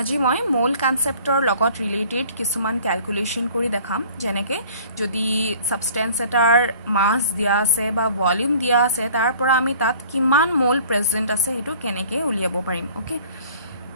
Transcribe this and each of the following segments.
আজি মই মোল কনসেপ্টৰ লগত ৰিলেটেড কিছুমান ক্যালকুলেশন কৰি দেখাম যেনেকে যদি সাবস্টেন্স এটাৰ মাস দিয়া আছে বা ভলিউম দিয়া আছে তাৰ পৰা আমি তাত কিমান মোল প্ৰেজেন্ট আছে এটো কেনেকে উলিয়াব পাৰিম ওকে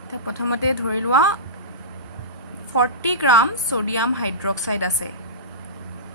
তো প্ৰথমতে ধৰি লোৱা 40 গ্ৰাম সোডিয়াম হাইড্ৰক্সাইড আছে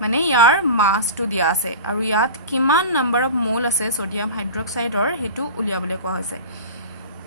মানে ইয়াৰ মাসটো দিয়া আছে আৰু ইয়াত কিমান নাম্বাৰ অফ মোল আছে সোডিয়াম হাইড্ৰক্সাইডৰ হেতু উলিয়াবলৈ কোৱা হৈছে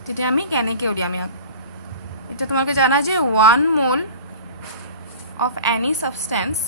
তেতিয়া আমি কেনেকে উলিয়াম ইয়াক এটা তোমাকে জানা যে 1 mole of any substance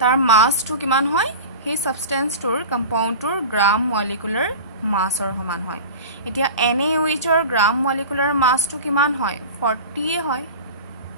তার মাস টু কিমান হয় সেই সাবস্টেন্স টুৰ কম্পাউন্ড টুৰ গ্ৰাম মলিকুলাৰ মাসৰ সমান হয় এতিয়া NaOH ৰ গ্রাম মলিকুলার মাস টু কিমান হয় 40 এ হয়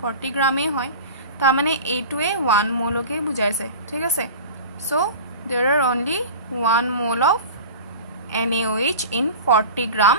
40 গ্রামে হয় তাৰ মানে এইটোৱে 1 মোলকে বুজাইছে ঠিক আছে so there are only 1 mole of NaOH in 40 gram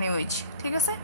NaOH ঠিক আছে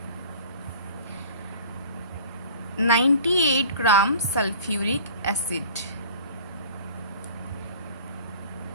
98 gram sulfuric acid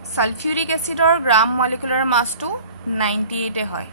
sulfuric acid or gram molecular mass to 98 e hoy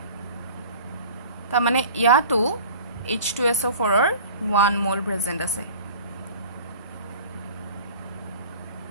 ta mane yato H2SO4 or 1 mole present ase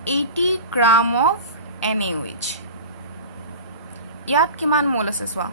80 gram of NaOH yat kiman mole ase swa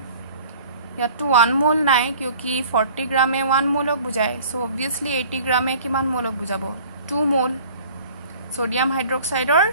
यात तो 1 मोल নাই क्योंकि 40 গ্রামে 1 মোলক বুজায় so obviously 80 গ্রামে কিমান মোলক বুজাব 2 মোল সোডিয়াম হাইড্ৰক্সাইডৰ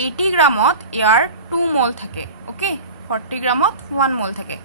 80 গ্ৰামত ইয়াৰ 2 মোল থাকে ওকে 40 গ্রামত 1 মোল থাকে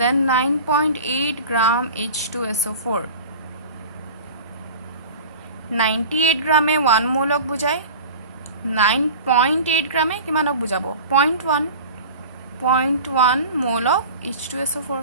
দেন 9.8 গ্রাম H2SO4 98 গ্রামে 1 মোলক বুজায় 9.8 গ্রামে কিমানক বুজাব 0.1 মোল অফ H2SO4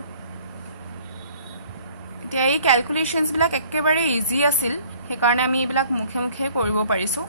এতিয়া এই ক্যালকুলেশনস বিলাক একেবাৰে ইজি আছিল সেই কাৰণে আমি এইবিলাক মুখে মুখে কৰিব পাৰিছো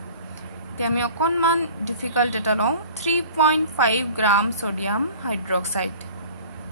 এতিয়া আমি অকনমান ডিফিকাল্ট এটা লওঁ 3.5 gram sodium hydroxide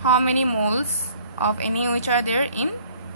how many moles of NaOH are there in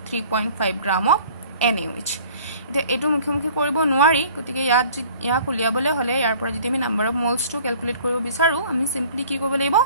3.5 gram of NaOH এতিয়া এটো মুখে মুখে কৰিব নোৱাৰি গতিকে ইয়াক উলিয়াবলৈ হলে ইয়াৰ পৰা যদি আমি number of moles to calculate কৰিব বিচাৰো আমি সিম্পলি কি কৰিব লাগিব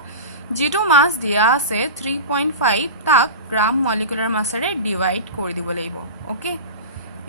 যেটো মাস দিয়া আছে 3.5 তাক গ্ৰাম মলিকুলাৰ মাসৰে ডিভাইড কৰি দিব লাগিব ওকে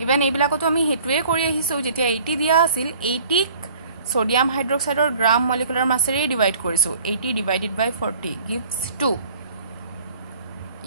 ইভেন এইবিলাকতো আমি হেতুৱে কৰি আহিছো যেতিয়া 80 দিয়া আছিল 80 সোডিয়াম হাইড্ৰক্সাইডৰ গ্ৰাম মলিকুলাৰ মাসৰে ডিভাইড কৰিছো 80 ডিভাইডেড বাই 40 gives 2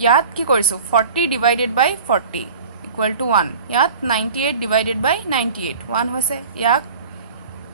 ইয়াত কি কৰিছো 40 ডিভাইডেড বাই 40 equal to 1 ইয়াত 98 divided by 98 1 হৈছে ইয়াক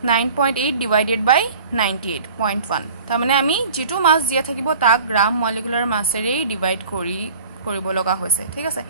9.8 divided by 98.1 তাৰ মানে আমি যেটো মাস দিয়া থাকিব তাক গ্ৰাম মলিকুলাৰ মাসেৰে ডিভাইড কৰিব লগা হৈছে ঠিক আছে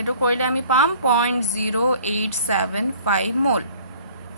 এটো কৰিলে আমি পাম 0.0875 mole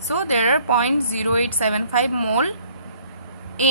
so there are 0.0875 mole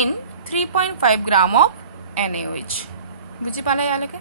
in 3.5 gram of NaOH বুজি পালে ইয়ালৈকে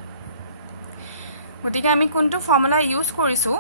গতিকে আমি কোনটো ফৰ্মুলা ইউজ কৰিছো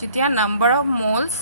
যেতিয়া নাম্বাৰ অফ মোলস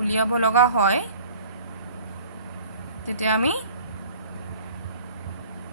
উলিয়াব লগা হয় তেতিয়া আমি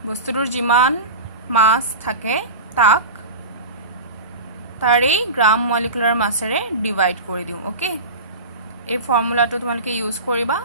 বস্তুৰ যিমান মাস থাকে তাক তাৰে গ্ৰাম মলিকুলাৰ মাসৰে ডিভাইড কৰি দিও ওকে এই ফৰ্মুলাটো তোমালোকে ইউজ কৰিবা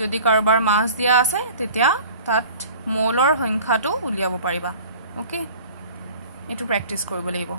যদি কাৰোবাৰ মাস দিয়া আছে তেতিয়া তাত মোলৰ সংখ্যাটো উলিয়াব পাৰিবা ওকে এটো প্ৰ্যাকটিস কৰিব লাগিব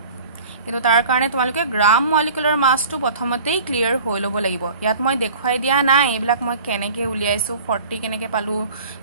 কিন্তু তাৰ কাৰণে তোমালোকে গ্ৰাম মলিকুলাৰ মাসটো প্ৰথমতেই ক্লিয়াৰ হৈ ল'ব লাগিব ইয়াত মই দেখুৱাই দিয়া নাই এইবিলাক মই কেনেকে উলিয়াইছো 40 কেনেকে পালো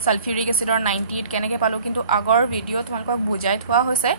সালফিউৰিক এসিডৰ 98 কেনেকে পালো কিন্তু আগৰ ভিডিও তোমালোকক বুজাই থোৱা হৈছে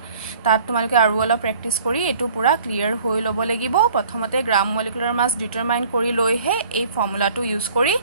তাত তোমালোকে আৰু অলপ প্ৰ্যাকটিস কৰি এটো পুৰা ক্লিয়াৰ হৈ ল'ব লাগিব প্ৰথমতে গ্ৰাম মলিকুলাৰ মাস ডিটাৰমাইন কৰি লৈহে এই ফৰ্মুলাটো ইউজ কৰি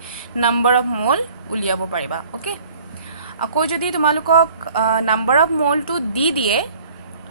নাম্বাৰ অফ মোল উলিয়াব পাৰিবা ওকে আকৌ যদি তোমালোকক নাম্বাৰ অফ মোলটো দি দিয়ে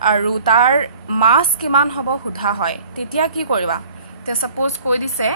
আৰু তাৰ মাস কিমান হ'ব হুঠা হয় তেতিয়া কি কৰিবা তে সাপোজ কৈ দিছে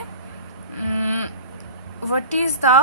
what is the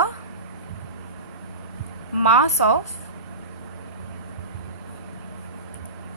mass of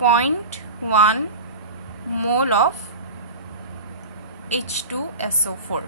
0.1 mole of H2SO4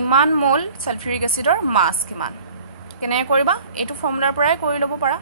ইমান মোল সালফিউৰিক এসিডৰ মাস কিমান কেনে কৰিবা এটো ফৰ্মুলাৰ পৰাই কৰি ল'ব পাৰা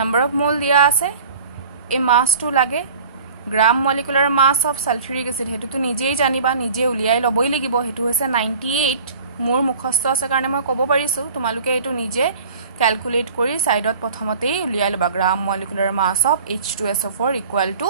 নাম্বাৰ অফ মোল দিয়া আছে এই মাসটো লাগে gram molecular mass of sulphuric acid হেতুটো নিজেই জানিবা নিজে উলিয়াই লবই লাগিব হেতু হৈছে 98 মোৰ মুখস্থ আছে কাৰণে মই ক'ব পাৰিছো তোমালোকে এটো নিজে ক্যালকুলেট কৰি সাইডত প্ৰথমতেই উলিয়াই লবা gram molecular mass of H2SO4 equal to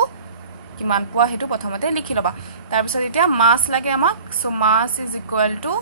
কিমান পোৱা হেতু প্ৰথমতে লিখি লবা তাৰ পিছত এতিয়া মাস লাগে আমাক so much is equal to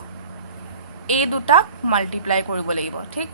এই দুটাক মাল্টিপ্লাই কৰিব লাগিব ঠিক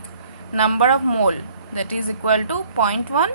number of mole that is equal to 0.1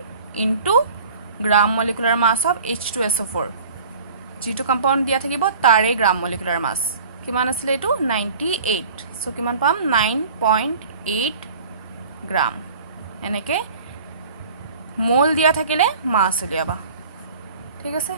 into gram molecular mass of H2SO4 যেটো কম্পাউন্ড দিয়া থাকিব তাৰে গ্রাম molecular mass কিমান আছিল এটো 98 সো কিমান পাম 9.8 গ্রাম এনেকে মোল দিয়া থাকিলে মাস উলিয়াবা ঠিক আছে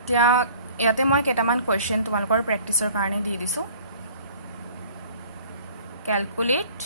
এতিয়া ইয়াতে মই কেটামান কোৱেশ্চন তোমালোকৰ প্ৰেক্টিছৰ কাৰণে দি দিছো calculate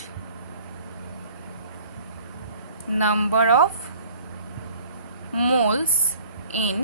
number of moles in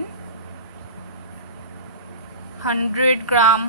100 gram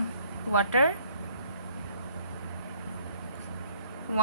water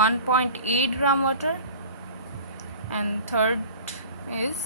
1.8 gram water and third is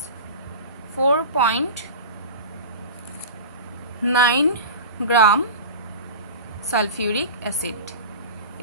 4.9 gram sulfuric acid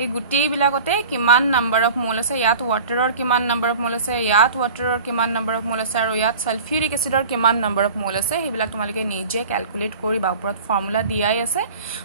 এই গুটেই বিলাকতে কিমান নাম্বাৰ অফ মোল আছে ইয়াত ওয়াটাৰৰ কিমান নাম্বাৰ অফ মোল আছে ইয়াত ওয়াটাৰৰ কিমান নাম্বাৰ অফ মোল আছে আৰু ইয়াত সালফিউৰিক এসিডৰ কিমান নাম্বাৰ অফ মোল আছে হেবিলাক তোমালোকে নিজে ক্যালকুলেট কৰিবা ওপৰত ফৰ্মুলা দিয়াই আছে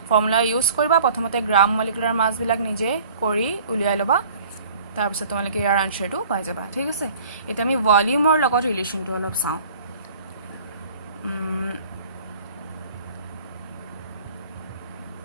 ফৰ্মুলা ইউজ কৰিবা প্ৰথমতে গ্ৰাম মলিকুলাৰ মাস বিলাক নিজে কৰি উলিয়াই লবা তাৰ পিছত তোমালোকে ইয়াৰ আনসাৰটো পাই যাবা ঠিক আছে এটা আমি ভলিউমৰ লগত ৰিলেচনটো অলপ চাও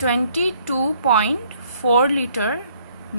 22.4 লিটাৰ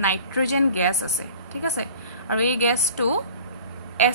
নাইট্ৰজেন গ্যাস আছে ঠিক আছে আৰু এই গ্যাসটো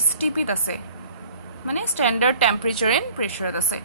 STP ত আছে মানে স্ট্যান্ডাৰ্ড টেম্পাৰেচাৰ এন্ড প্ৰেসাৰ আছে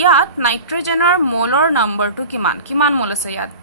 ইয়াত নাইট্ৰজেনৰ মোলৰ নাম্বাৰটো কিমান মোল আছে ইয়াত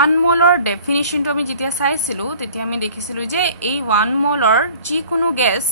1 মোলৰ ডেফিনিশনটো আমি যেতিয়া চাইছিলো তেতিয়া আমি দেখিছিলো যে এই 1 মোলৰ যি কোনো গ্যাস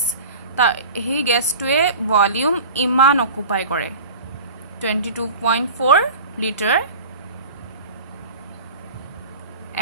তা এই গ্যাসটোৱে ভলিউম ইমান অকুপাই কৰে 22.4 liter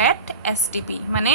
at STP মানে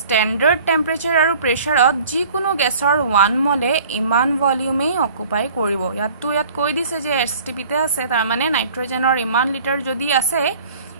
standard temperature আৰু প্ৰেসাৰত যি কোনো গ্যাসৰ 1 মোলে ইমান ভলিউমে অকুপাই কৰিব ইয়াত কৈ দিছে যে STP তে আছে তাৰ মানে নাইট্ৰজেনৰ ইমান লিটাৰ যদি আছে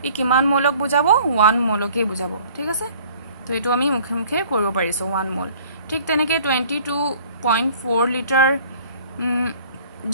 ই কিমান মোলক বুজাব 1 মোলকে বুজাব ঠিক আছে তো এটো আমি মুখে মুখে কৰিব পাৰিছো 1 মোল ঠিক তেনেকে 22.4 লিটাৰ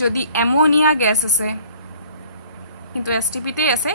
যদি অ্যামোনিয়া গ্যাস আছে কিন্তু STP তে আছে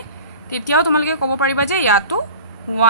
তেতিয়াও তোমালকে ক'ব পাৰিবা যে ইয়াতো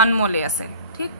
1 মোলে আছে ঠিক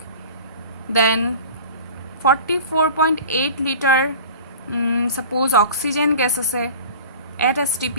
then 44.8 liter suppose oxygen gas আছে at STP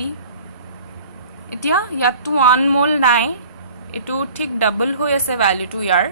এতিয়া ইয়াতো 1 মোল নাই এটো ঠিক ডাবল হৈ আছে ভ্যালুটো ইয়াৰ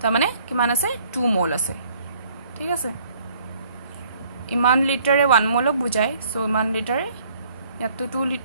তাৰ মানে কিমান আছে 2 মোল আছে ঠিক আছে ইমান লিটাৰে 1 মোলক বুজায় সো ইমান লিটাৰে ইয়াতো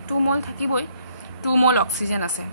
2 মোল থাকিবই 2 মোল অক্সিজেন আছে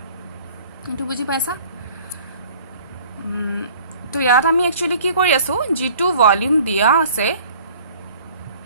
এটো বুজি পাইছা তো ইয়াত আমি একচুয়ালি কি কৰি আছো যেটো ভলিউম দিয়া আছে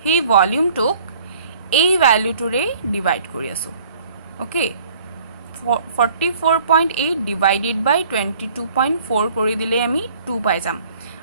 সেই ভলিউমটোক এই ভ্যালুটোৰে ডিভাইড কৰি আছো ওকে 44.8 divided by 22.4 কৰি দিলে আমি 2 পাই যাম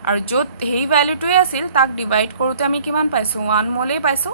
আৰু যত হেই ভ্যালুটোৱে আছিল তাক ডিভাইড কৰোতে আমি কিমান পাইছো 1 মোলে পাইছো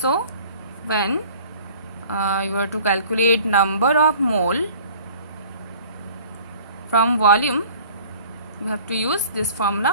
so when you are to calculate number of mole from volume you have to use this formula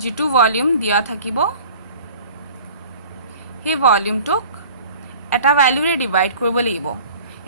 g2 volume দিয়া থাকিব হে ভলিউম টক এটা ভ্যালুৰে ডিভাইড কৰিব লাগিব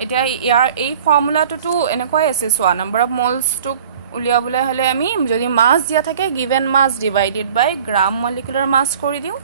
এতিয়া ইয়াৰ এই ফৰ্মুলাটো এনেকৈ আছে সোৱা নাম্বাৰ অফ মোলস টু উলিয়াবলৈ হলে আমি যদি মাস দিয়া থাকে গিভেন মাস ডিভাইডেড বাই গ্রাম মলিকুলার মাস কৰি দিও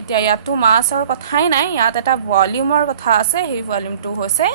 এতিয়া ইয়াতো মাসৰ কথাই নাই ইয়াত এটা ভলিউমৰ কথা আছে সেই ভলিউমটো হৈছে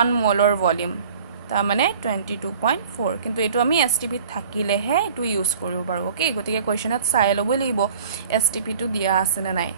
1 মোলৰ ভলিউম তাৰ মানে 22.4 কিন্তু এটো আমি STP থাকিলেহে এটো ইউজ কৰিব পাৰো ওকে গতিকে কোৱেশ্চনত চাই লব লাগিব STP টো দিয়া আছে না নাই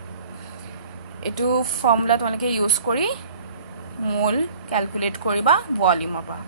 এটো ফৰ্মুলা তোমালোকে ইউজ কৰি মোল ক্যালকুলেট কৰিবা ভলিউমৰ পৰা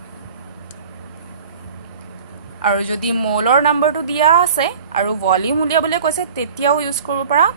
আৰু যদি মোলৰ নাম্বাৰটো দিয়া আছে আৰু ভলিউম উলিয়াবলৈ কৈছে তেতিয়াও ইউজ কৰিব পাৰা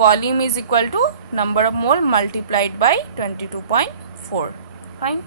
volume is equal to number of mole multiplied by 22.4 fine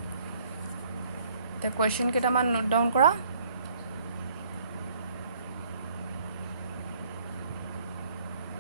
the question ketaman note down kora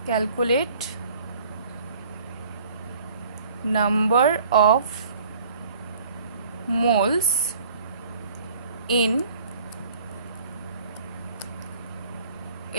calculate number of moles in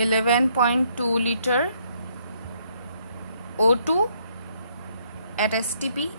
11.2 liter O2 at STP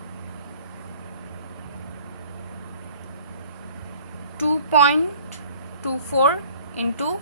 2.24 into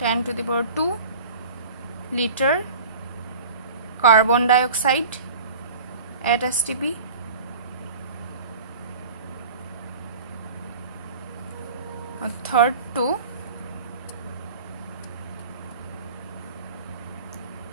10 to the power 2 liter carbon dioxide at STP. Third to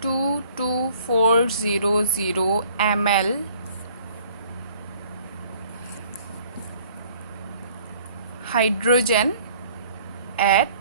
22400 ml hydrogen at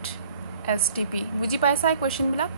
STP. বুজি পাইছা question বিলাক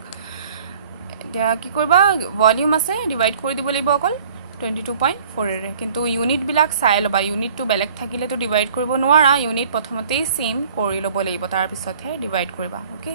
এতিয়া কি কৰিবা volume আছে divide কৰি দিব লাগিব অকল 22.4 ৰে কিন্তু ইউনিট বিলাক চাই লবা ইউনিটটো বেলেগ থাকিলে তো ডিভাইড কৰিব নোৱাৰা ইউনিট প্ৰথমতেই সেম কৰি ল'ব লাগিব তাৰ পিছতহে ডিভাইড কৰিবা ওকে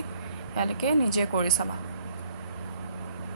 ইয়ালৈকে নিজে কৰি চাবা